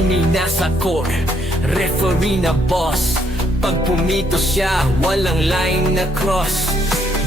Jimmy nasa court, referee na boss. Pag pumito siya, walang line na cross.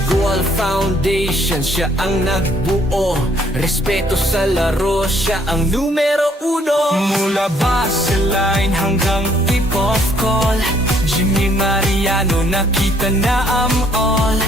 Goal Foundation, siya ang nagbuo. Respeto sa laro, siya ang numero uno. Mula baseline hanggang tip-off call, Jimmy Mariano, nakita na ang all.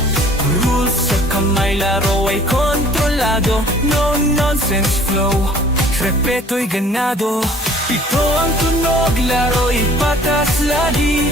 Rules sa kamay, laro ay kontrolado. No nonsense flow, respeto'y ganado. Pito ang tunog, laro'y patas lagi.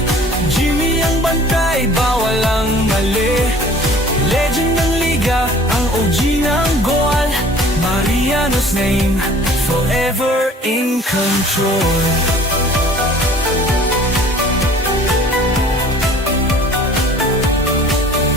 Jimmy ang bantay, bawal ang mali. Legend ng liga, ang OG ng goal. Mariano's name, forever in control.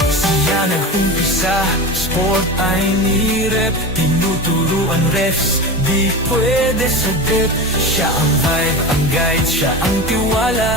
Siya nag-umpisa, sport ay nirep. Tinuturuan refs, di pwede sa dip. Siya ang vibe, ang guide, siya ang tiwala.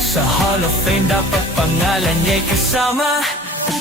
Sa Hall of Fame dapat pangalan niya'y kasama.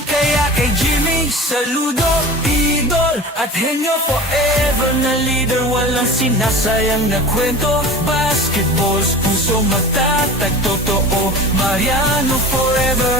Kaya kay Jimmy, saludo, idol at henyo. Forever na leader, walang sinasayang na kwento. Basketball's puso, matatag, totoo. Mariano forever,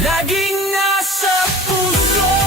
laging nasa puso.